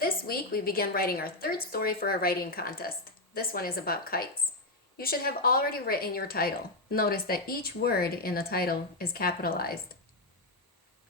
This week we begin writing our third story for our writing contest. This one is about kites. You should have already written your title. Notice that each word in the title is capitalized.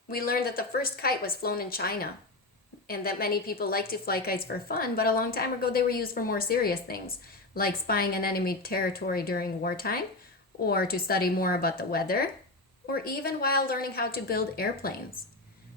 We learned that the first kite was flown in China, and that many people like to fly kites for fun, but a long time ago they were used for more serious things, like spying on enemy territory during wartime, or to study more about the weather, or even while learning how to build airplanes.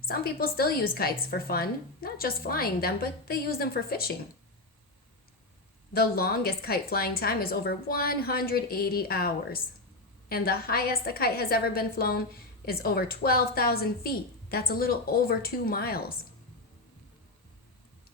Some people still use kites for fun, not just flying them, but they use them for fishing. The longest kite flying time is over 180 hours. And the highest a kite has ever been flown is over 12,000 feet. That's a little over 2 miles.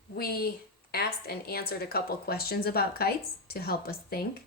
We asked and answered a couple questions about kites to help us think.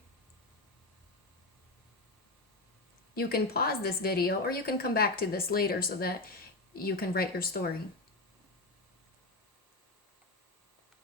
You can pause this video or you can come back to this later so that you can write your story.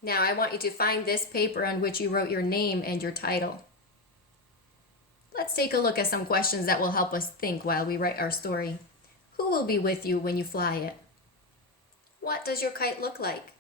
Now I want you to find this paper on which you wrote your name and your title. Let's take a look at some questions that will help us think while we write our story. Who will be with you when you fly it? What does your kite look like?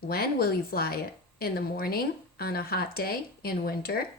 When will you fly it? In the morning, on a hot day, in winter?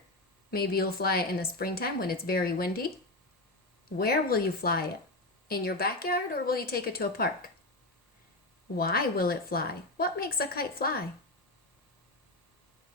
Maybe you'll fly it in the springtime when it's very windy. Where will you fly it? In your backyard, or will you take it to a park? Why will it fly? What makes a kite fly?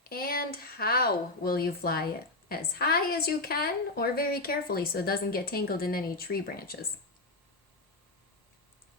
And how will you fly it? As high as you can, or very carefully so it doesn't get tangled in any tree branches?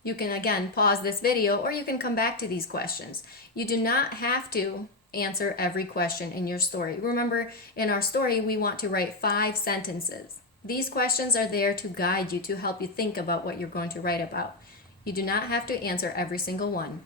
You can again pause this video or you can come back to these questions. You do not have to answer every question in your story. Remember, in our story, we want to write 5 sentences. These questions are there to guide you, to help you think about what you're going to write about. You do not have to answer every single one.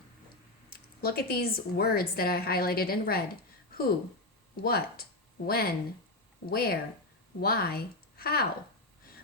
Look at these words that I highlighted in red. Who, what, when, where, why, how.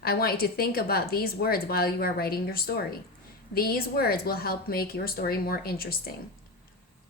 I want you to think about these words while you are writing your story. These words will help make your story more interesting.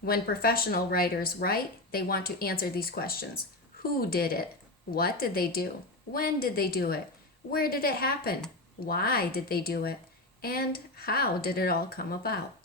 When professional writers write, they want to answer these questions. Who did it? What did they do? When did they do it? Where did it happen? Why did they do it? And how did it all come about?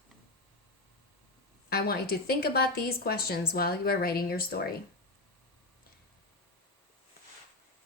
I want you to think about these questions while you are writing your story.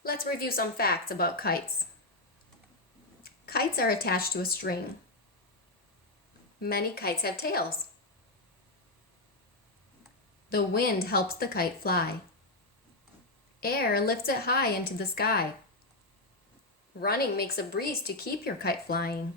Let's review some facts about kites. Kites are attached to a string. Many kites have tails. The wind helps the kite fly. Air lifts it high into the sky. Running makes a breeze to keep your kite flying.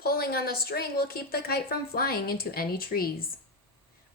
Pulling on the string will keep the kite from flying into any trees.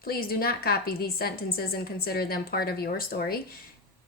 Please do not copy these sentences and consider them part of your story.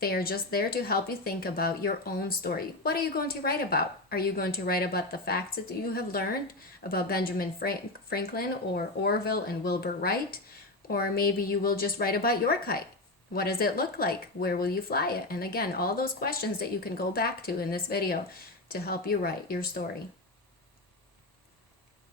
They are just there to help you think about your own story. What are you going to write about? Are you going to write about the facts that you have learned about Benjamin Franklin or Orville and Wilbur Wright? Or maybe you will just write about your kite. What does it look like? Where will you fly it? And again, all those questions that you can go back to in this video to help you write your story.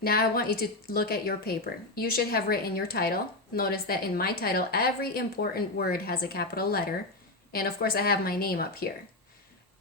Now I want you to look at your paper. You should have written your title. Notice that in my title, every important word has a capital letter. And of course, I have my name up here.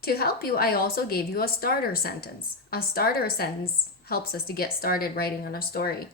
To help you, I also gave you a starter sentence. A starter sentence helps us to get started writing on a story.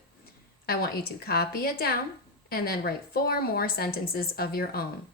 I want you to copy it down and then write 4 more sentences of your own.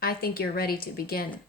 I think you're ready to begin.